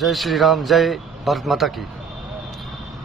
जय श्री राम, जय भारत माता की।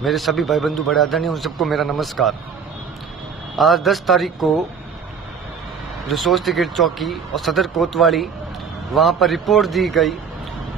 मेरे सभी भाई बंधु बड़े आदरणीय, उन सबको मेरा नमस्कार। आज 10 तारीख को रिसोर्स टिकट चौकी और सदर कोतवाली वहां पर रिपोर्ट दी गई।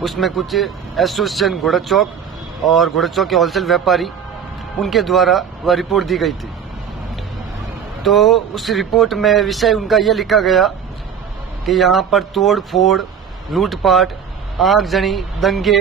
उसमें कुछ एसोसिएशन घोड़ा चौक और घोड़ा चौक के होलसेल व्यापारी उनके द्वारा वह रिपोर्ट दी गई थी। तो उस रिपोर्ट में विषय उनका यह लिखा गया कि यहाँ पर तोड़ फोड़, लूटपाट, आगजनी, दंगे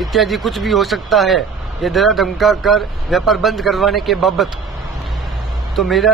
इत्यादि कुछ भी हो सकता है, ये डरा धमका कर व्यापार बंद करवाने के बाबत। तो मेरा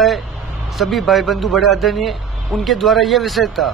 सभी भाई बंधु बड़े आदरणीय, उनके द्वारा यह विषय था।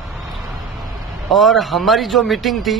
और हमारी जो मीटिंग थी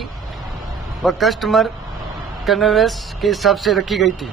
वह कस्टमर कन्वेंस के हिसाब से रखी गई थी,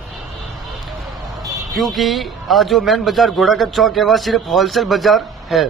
क्योंकि आज जो मेन बाजार घोड़ा का चौक है वह सिर्फ होलसेल बाजार है।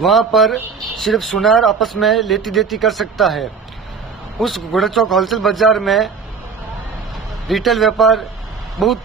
वहां पर सिर्फ सुनार आपस में लेती देती कर सकता है। उस घोड़ा चौक होलसेल बाजार में रिटेल व्यापार बहुत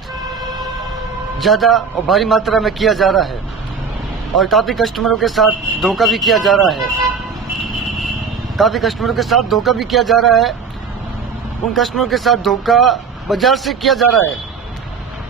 ज्यादा और भारी मात्रा में किया जा रहा है और काफी कस्टमरों के साथ धोखा भी किया जा रहा है। उन कस्टमरों के साथ धोखा बाजार से किया जा रहा है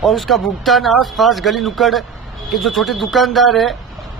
और उसका भुगतान आस-पास गली नुक्कड़ के जो छोटे दुकानदार है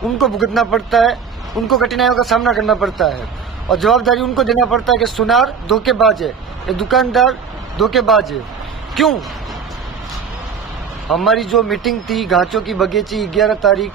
उनको भुगतना पड़ता है, उनको कठिनाइयों का सामना करना पड़ता है और जवाबदारी उनको देना पड़ता है कि सुनार धोखेबाज है, ये दुकानदार धोखेबाज है। क्यों? हमारी जो मीटिंग थी घांचों की बगीची 11 तारीख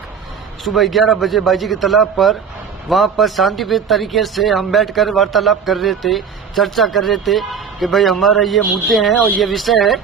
सुबह 11 बजे बाईजी के तालाब पर, वहां पर शांतिप्रिय तरीके से हम बैठकर वार्तालाप कर रहे थे, चर्चा कर रहे थे कि भाई हमारा ये मुद्दे हैं और ये विषय है,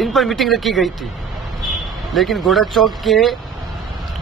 इन पर मीटिंग रखी गई थी। लेकिन घोड़ा चौक के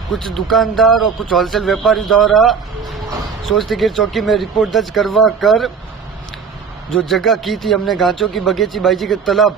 कुछ दुकानदार और कुछ होलसेल व्यापारी द्वारा रिसोर्स टिकट चौकी में रिपोर्ट दर्ज करवा कर जो जगह की थी हमने घांचों की बगीची बाईजी के तालाब,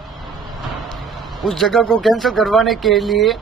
उस जगह को कैंसिल करवाने के लिए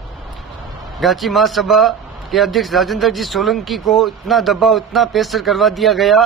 घाची महासभा के अध्यक्ष राजेंद्र जी सोलंकी को इतना दबाव, इतना प्रेशर करवा दिया गया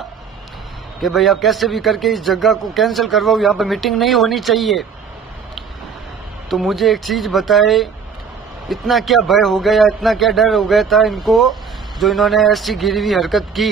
कि भाई आप कैसे भी करके इस जगह को कैंसिल करवाओ, यहाँ पर मीटिंग नहीं होनी चाहिए। तो मुझे एक चीज बताए, इतना क्या भय हो गया, इतना क्या डर हो गया था इनको, जो इन्होंने ऐसी गिरवी हरकत की।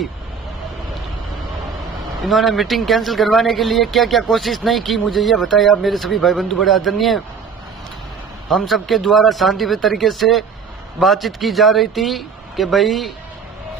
इन्होंने मीटिंग कैंसिल करवाने के लिए क्या क्या कोशिश नहीं की, मुझे ये बताइए आप मेरे सभी भाई बंधु बड़े आदरणीय। हम सबके द्वारा शांतिपूर्ण तरीके से बातचीत की जा रही थी कि भाई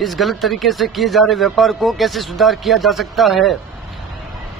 इस गलत तरीके से किए जा रहे व्यापार को कैसे सुधार किया जा सकता है।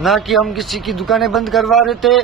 ना कि हम किसी की दुकानें बंद करवा रहे थे,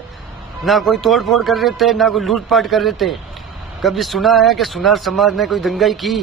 ना कोई तोड़ फोड़ कर रहे थे, ना कोई लूटपाट कर रहे थे। कभी सुना है कि सुनार समाज ने कोई दंगाई की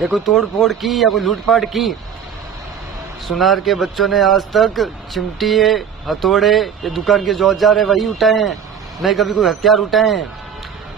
या कोई तोड़ फोड़ की या कोई लूटपाट की? सुनार के बच्चों ने आज तक चिमटिए, हथौड़े, ये दुकान के जो औजार है वही उठाए हैं, नहीं कभी कोई हथियार उठाए हैं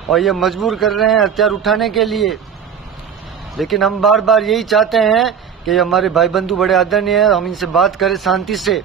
और ये मजबूर कर रहे हैं हथियार उठाने के लिए। लेकिन हम बार बार यही चाहते हैं कि हमारे भाई बंधु बड़े आदरणीय हैं, हम इनसे बात करें शांति से।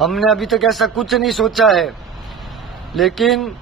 हमने अभी तक ऐसा कुछ नहीं सोचा है, लेकिन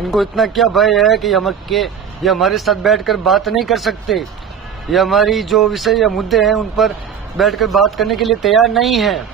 इनको इतना क्या भय है कि ये हमारे साथ बैठकर बात नहीं कर सकते, ये हमारी जो विषय या मुद्दे हैं उन पर बैठकर बात करने के लिए तैयार नहीं है।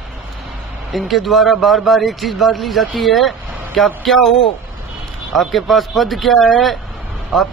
इनके द्वारा बार बार एक चीज बात ली जाती है कि आप क्या हो, आपके पास पद क्या है, आप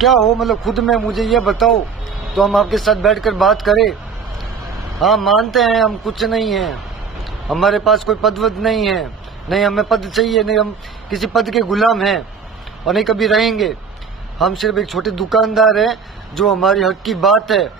क्या हो, मतलब खुद में मुझे ये बताओ तो हम आपके साथ बैठकर बात करें। हाँ, मानते हैं हम कुछ नहीं है, हमारे पास कोई पद वद नहीं है, नहीं हमें पद चाहिए, नहीं हम किसी पद के गुलाम हैं और नहीं कभी रहेंगे। हम सिर्फ एक छोटे दुकानदार हैं, जो हमारी हक की बात है,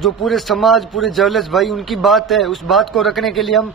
जो पूरे समाज, पूरे ज्वेलर्स भाई उनकी बात है, उस बात को रखने के लिए हम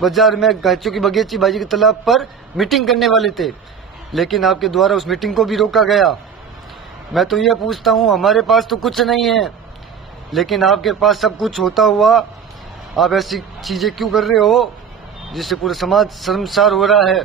बाजार में घांचों की बगीची बाईजी के तालाब पर मीटिंग करने वाले थे। लेकिन आपके द्वारा उस मीटिंग को भी रोका गया। मैं तो ये पूछता हूँ, हमारे पास तो कुछ नहीं है, लेकिन आपके पास सब कुछ होता हुआ आप ऐसी चीजें क्यों कर रहे हो जिससे पूरा समाज शर्मसार हो रहा है।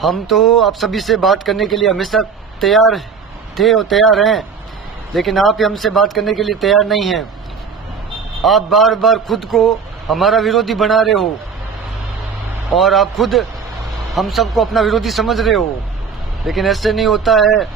हम तो आप सभी से बात करने के लिए हमेशा तैयार थे और तैयार हैं, लेकिन आप ही हमसे बात करने के लिए तैयार नहीं हैं। आप बार बार खुद को हमारा विरोधी बना रहे हो और आप खुद हम सबको अपना विरोधी समझ रहे हो, लेकिन ऐसे नहीं होता है।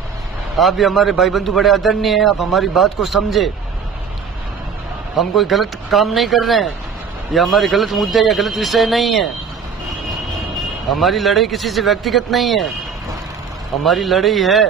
आप भी हमारे भाई बंधु बड़े आदरणीय हैं, आप हमारी बात को समझे। हम कोई गलत काम नहीं कर रहे हैं, ये हमारे गलत मुद्दे या गलत विषय नहीं है। हमारी लड़ाई किसी से व्यक्तिगत नहीं है, हमारी लड़ाई है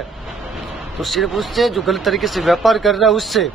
तो सिर्फ उससे जो गलत तरीके से व्यापार कर रहा है उससे।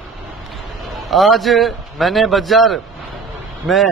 आज मैंने बाजार में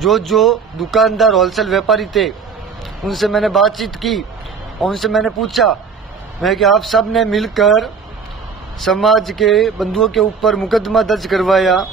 जो दुकानदार होलसेल व्यापारी थे उनसे मैंने बातचीत की और उनसे मैंने पूछा मैं कि आप सब ने मिलकर समाज के बंधुओं के ऊपर मुकदमा दर्ज करवाया,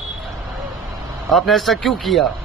आपने ऐसा क्यों किया?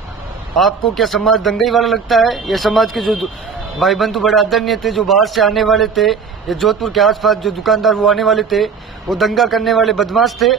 आपको क्या समाज दंगई वाला लगता है? ये समाज के जो भाई बंधु बड़े आदरणीय थे, जो बाहर से आने वाले थे, ये जोधपुर के आसपास जो दुकानदार वो आने वाले थे, वो दंगा करने वाले बदमाश थे?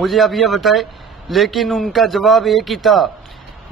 मुझे आप ये बताएं। लेकिन उनका जवाब एक ही था,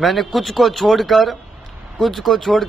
मैंने कुछ को छोड़कर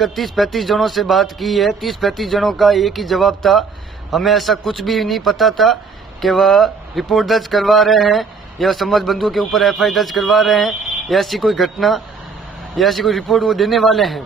30-35 जनों से बात की है। 30-35 जनों का एक ही जवाब था, हमें ऐसा कुछ भी नहीं पता था कि वह रिपोर्ट दर्ज करवा रहे हैं या समाज बंधुओं के ऊपर FIR दर्ज करवा रहे हैं या ऐसी कोई घटना या ऐसी कोई रिपोर्ट वो देने वाले हैं।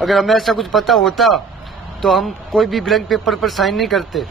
अगर हमें ऐसा कुछ पता होता तो हम कोई भी ब्लैंक पेपर पर साइन नहीं करते।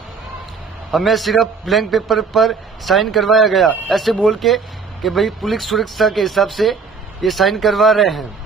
हमें सिर्फ ब्लैंक पेपर पर साइन करवाया गया ऐसे बोल के कि भाई पुलिस सुरक्षा के हिसाब से ये साइन करवा रहे हैं।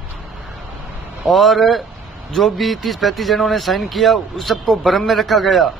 और जो भी 30-35 जनों ने साइन किया उस सबको भ्रम में रखा गया,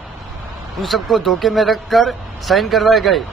उन सबको धोखे में रखकर साइन करवाए गए।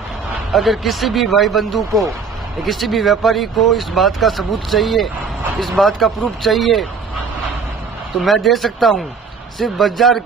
अगर किसी भी भाई बंधु को, किसी भी व्यापारी को इस बात का सबूत चाहिए, इस बात का प्रूफ चाहिए तो मैं दे सकता हूँ। सिर्फ बाजार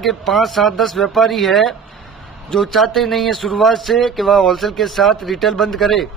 के 5-7-10 व्यापारी है जो चाहते नहीं है शुरुआत से कि वह होलसेल के साथ रिटेल बंद करे,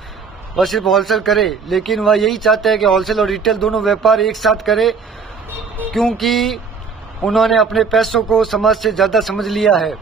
वह सिर्फ होलसेल करे। लेकिन वह यही चाहते हैं कि होलसेल और रिटेल दोनों व्यापार एक साथ करे, क्योंकि उन्होंने अपने पैसों को समाज से ज़्यादा समझ लिया है।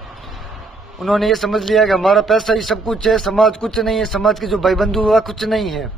उन्होंने ये समझ लिया कि हमारा पैसा ही सब कुछ है, समाज कुछ नहीं है, समाज के जो भाई बंधु वह कुछ नहीं है,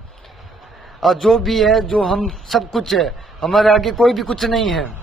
और जो भी है जो हम सब कुछ है, हमारे आगे कोई भी कुछ नहीं है।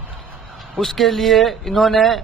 उसके लिए इन्होंने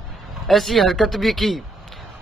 ऐसी हरकत भी की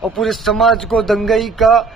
और पूरे समाज को दंगई का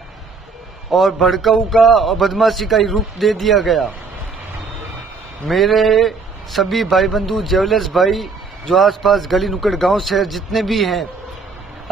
और भड़काऊ का और बदमाशी का ही रूप दे दिया गया। मेरे सभी भाई बंधु ज्वेलर्स भाई जो आसपास गली नुक्कड़ गांव शहर जितने भी हैं,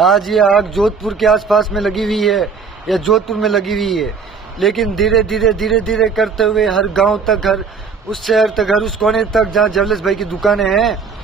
आज ये आग जोधपुर के आसपास में लगी हुई है या जोधपुर में लगी हुई है, लेकिन धीरे धीरे करते हुए हर गांव तक, हर उस शहर तक, हर उस कोने तक जहां ज्वेलर्स भाई की दुकानें हैं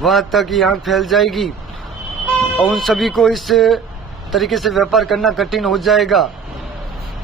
वहां तक ये आग फैल जाएगी और उन सभी को इस तरीके से व्यापार करना कठिन हो जाएगा।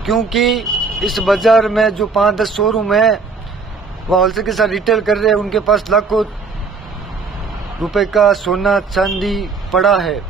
क्योंकि इस बाजार में जो 5-10 शोरूम है वह होलसेल के साथ रिटेल कर रहे हैं, उनके पास लाखों रुपए का सोना चांदी पड़ा है,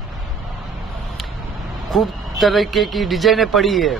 खूब तरीके की डिजाइनें पड़ी है,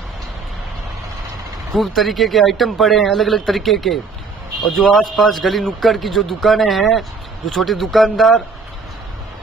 खूब तरीके के आइटम पड़े हैं अलग अलग तरीके के। और जो आसपास गली नुक्कड़ की जो दुकानें हैं, जो छोटे दुकानदार,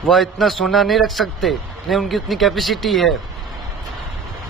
वह इतना सोना नहीं रख सकते, नहीं उनकी इतनी कैपेसिटी है।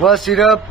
वह सिर्फ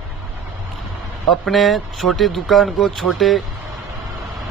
अपने छोटे दुकान को, छोटे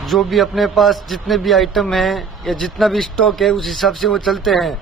जो भी अपने पास जितने भी आइटम हैं या जितना भी स्टॉक है उस हिसाब से वो चलते हैं,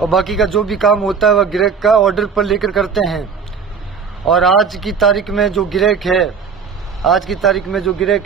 और बाकी का जो भी काम होता है वह ग्राहक का ऑर्डर पर लेकर करते हैं। और आज की तारीख में जो ग्राहक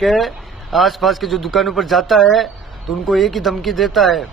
है आसपास के जो दुकानों पर जाता है तो उनको एक ही धमकी देता है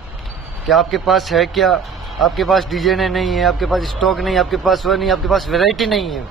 कि आपके पास है क्या, आपके पास डिजाइने नहीं है, आपके पास स्टॉक नहीं, आपके पास वह नहीं, आपके पास वैरायटी नहीं है।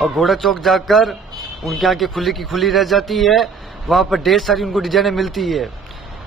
और घोड़ा चौक जाकर उनकी आंखें खुली की खुली रह जाती है, वहाँ पर ढेर सारी उनको डिजाइनें मिलती है।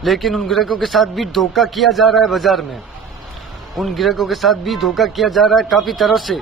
लेकिन उन ग्राहकों के साथ भी धोखा किया जा रहा है बाजार में, उन ग्राहकों के साथ भी धोखा किया जा रहा है काफ़ी तरह से।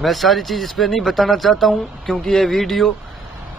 मैं सारी चीज़ इस पर नहीं बताना चाहता हूँ क्योंकि ये वीडियो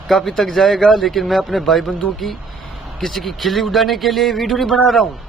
काफ़ी तक जाएगा, लेकिन मैं अपने भाई बंधुओं की किसी की खिल्ली उड़ाने के लिए वीडियो नहीं बना रहा हूँ।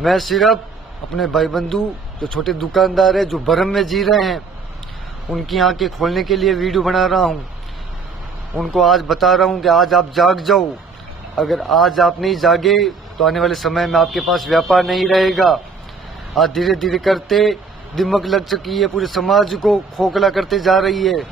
मैं सिर्फ अपने भाई बंधु जो छोटे दुकानदार है, जो भरम में जी रहे हैं, उनकी आंखें खोलने के लिए वीडियो बना रहा हूँ। उनको आज बता रहा हूँ कि आज आप जाग जाओ, अगर आज आप नहीं जागे तो आने वाले समय में आपके पास व्यापार नहीं रहेगा। आज धीरे धीरे करते दिमाग लग चुकी है, पूरे समाज को खोखला करते जा रही है।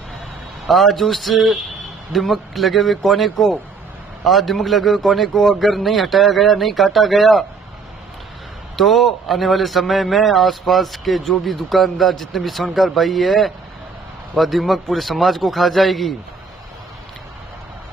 आज उस दिमाग लगे हुए कोने को अगर नहीं हटाया गया, नहीं काटा गया, तो आने वाले समय में आसपास के जो भी दुकानदार, जितने भी सोनकार भाई है, वह दिमाग पूरे समाज को खा जाएगी।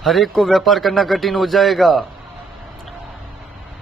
हर एक को व्यापार करना कठिन हो जाएगा।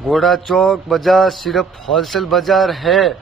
घोड़ा चौक बाजार सिर्फ होलसेल बाजार है,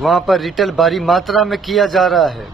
वहाँ पर रिटेल भारी मात्रा में किया जा रहा है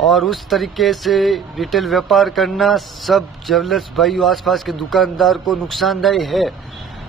और उस तरीके से रिटेल व्यापार करना सब ज्वेलर्स भाई आसपास के दुकानदार को नुकसानदायी है।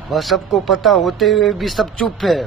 वह सबको पता होते हुए भी सब चुप है।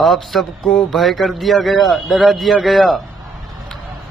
आप सबको भय कर दिया गया, डरा दिया गया।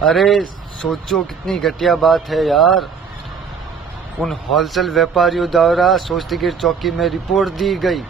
अरे सोचो कितनी घटिया बात है यार। उन होलसेल व्यापारियों द्वारा सोस्तिगिर चौकी में रिपोर्ट दी गई।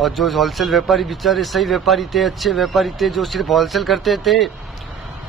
और जो होलसेल व्यापारी बेचारे सही व्यापारी थे, अच्छे व्यापारी थे, जो सिर्फ होलसेल करते थे,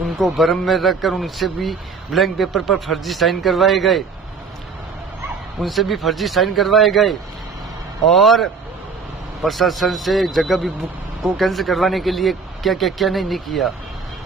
उनको भरम में रखकर उनसे भी ब्लैंक पेपर पर फर्जी साइन करवाए गए, और प्रशासन से जगह भी बुक को कैंसिल करवाने के लिए क्या क्या क्या नहीं किया।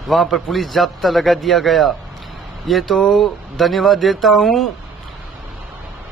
वहां पर पुलिस जाब्ता लगा दिया गया। ये तो धन्यवाद देता हूं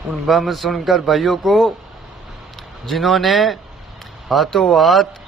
उन ब्राह्मण सुनकर भाइयों को, जिन्होंने हाथों हाथ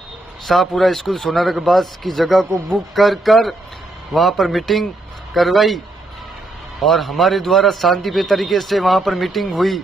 शाहपुरा स्कूल सोनारकबाज की जगह को बुक कर वहां पर मीटिंग करवाई, और हमारे द्वारा शांतिप्रिय तरीके से वहां पर मीटिंग हुई।